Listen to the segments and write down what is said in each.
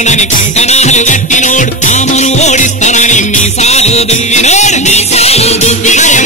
ఓడనని కంకణాలు కట్టినోడు మామను ఓడిస్తానని మీసాలు దువ్వినోడు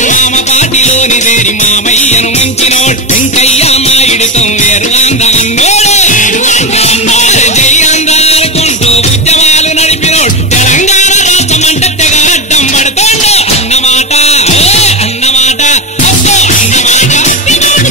మామ పాటిలోని దేరి మామయ్యను ముంచినోడు వెంకయ్య మాయుడితో వేరువాంద అన్నోడు జై అందాలకుంటూ ఉద్యమాలు నడిపినోడు తెలంగాణ రాష్ట్రమంటే తెగ అడ్డం పడుతోండు అన్నమాట అన్నమాట అబ్బో అన్నమాట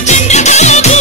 చంద్రబాబు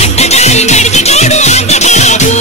అడ్డదారి నడిచినోడు ఆంధ్రబాబు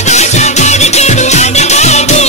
ఆకాశవాడిచోడు ఆంధ్రబాబు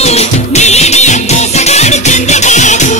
మిలినియం మోసగాడు చంద్రబాబు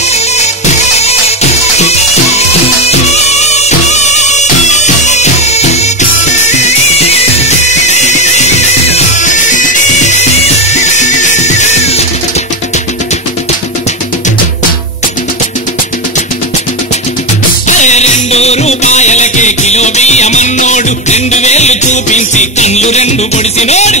రూపాయలకే కిలో బియ్యమన్నోడు 2000 చూపించి కళ్ళు రెండు పొడిసినోడు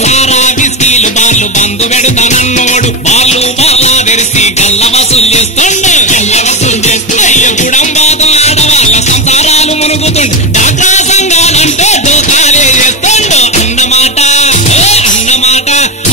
సారా బిస్కీలు బాళ్ళు బంధు పెడతానన్నోడు బాళ్ళు బాలా తెరిసి గల్ల వసూలు చేస్తుండు అయ్యో కుడంబాతో ఆడవాళ్ళ సంసారాలు మునుగుతుండు డాక్రా సంఘాలంటే దోకాలే చేస్తుండు అన్నమాట అన్నమాట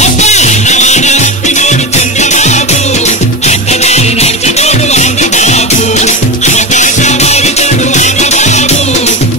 అబ్బా అన్నమాట తప్పినోడు చంద్రబాబు అడ్డదారి నడిచినోడు ఆంధ్రబాబు ఆకాశవాడిచోడు ఆంధ్రబాబు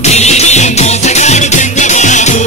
మిలినియం మోసగాడు చంద్రబాబు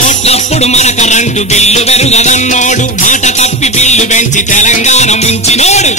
ఓట్లప్పుడు మన కరెంటు బిల్లు పెరుగదన్నోడు మాట తప్పి బిల్లు పెంచి తెలంగాణ ముంచినోడు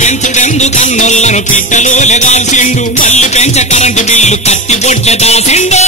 పెంచుడెందుకన్నోళ్లను పిట్టలు లెగాల్సిండు మళ్ళీ పెంచ కరెంటు బిల్లు కత్తి బొట్ల దాసిండు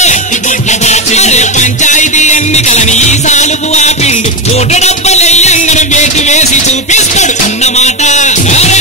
పంచాయతీ ఎన్నికలని ఈ సాలుకు ఆపిండు కోటి డబ్బలయ్యంగన బేటు వేసి చూపిస్తాడు అన్నమాట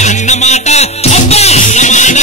అన్నమాట అబ్బా అన్నమాట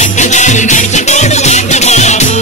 అడ్డదారి నడిచినోడు ఆంధ్రబాబు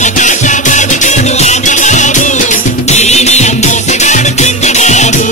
ఆకాశవాడిచోడు ఆంధ్రబాబు మిలినియం మోసగాడు చంద్రబాబు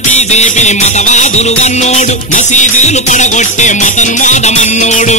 బీజేపీని మతవాదులు అన్నోడు మసీదులు పడగొట్టే మతన్వాదమన్నోడు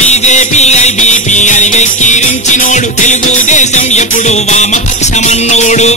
బీజేపీ ఐబీపీ అని వెక్కిరించినోడు తెలుగుదేశం ఎప్పుడు వామపక్షమన్నోడు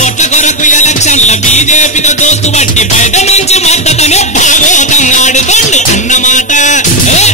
ఓట్ల కొరకు ఎలక్షన్ల బీజేపీతో దోస్తు బట్టి బయట నుంచి మద్దతనే భాగవతం ఆడుతుండు అన్నమాట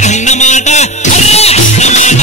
అన్నమాట అన్నమాట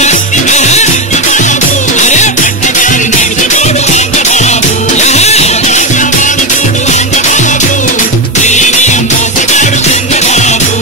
అరే అడ్డదారి నడిచినోడు ఆంధ్రబాబు ఆకాశవాడిచోడు ఆంధ్రబాబు మిలినియం మోసగాడు చంద్రబాబు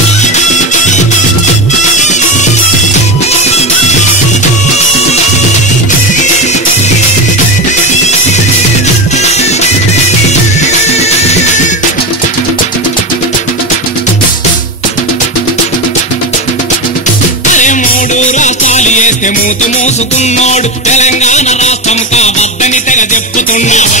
రాష్ట్రాలు వేస్తే మూతి మూసుకున్నోడు తెలంగాణ రాష్ట్రం కావద్దని తెగ చెప్పుతున్నాడు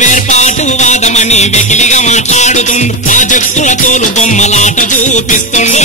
వేర్పాటు వాదమని వెకిలిగా మాట్లాడుతుండు ప్రాజెక్టుల తోలు బొమ్మలాట చూపిస్తుండు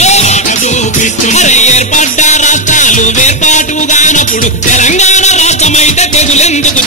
ఏర్పడ్డ రాష్ట్రాలు వేర్పాటుగానప్పుడు తెలంగాణ రాష్ట్రమైతే దిగులెందుకు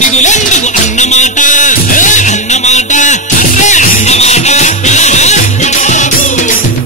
అన్నమాట అన్నమాట అర్రే అన్నమాట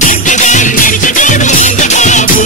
అడ్డదారి నడిచినోడు ఆంధ్రబాబు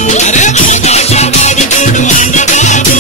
ఆకాశవాడిచోడు ఆంధ్రబాబు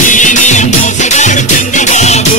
మిలినియం మోసగాడు చంద్రబాబు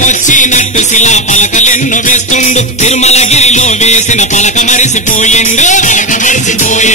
వచ్చినట్టు శిలా పలకలెన్నో వేస్తుండు తిరుమలగిరిలో వేసిన పలక మరిసిపోయిండు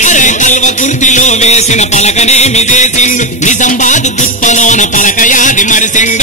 అరే కల్వకుర్తిలో వేసిన పలకనేమి చేసిండు నిజామాబాద్ గుప్పలోన పలక యాది మరిసిండు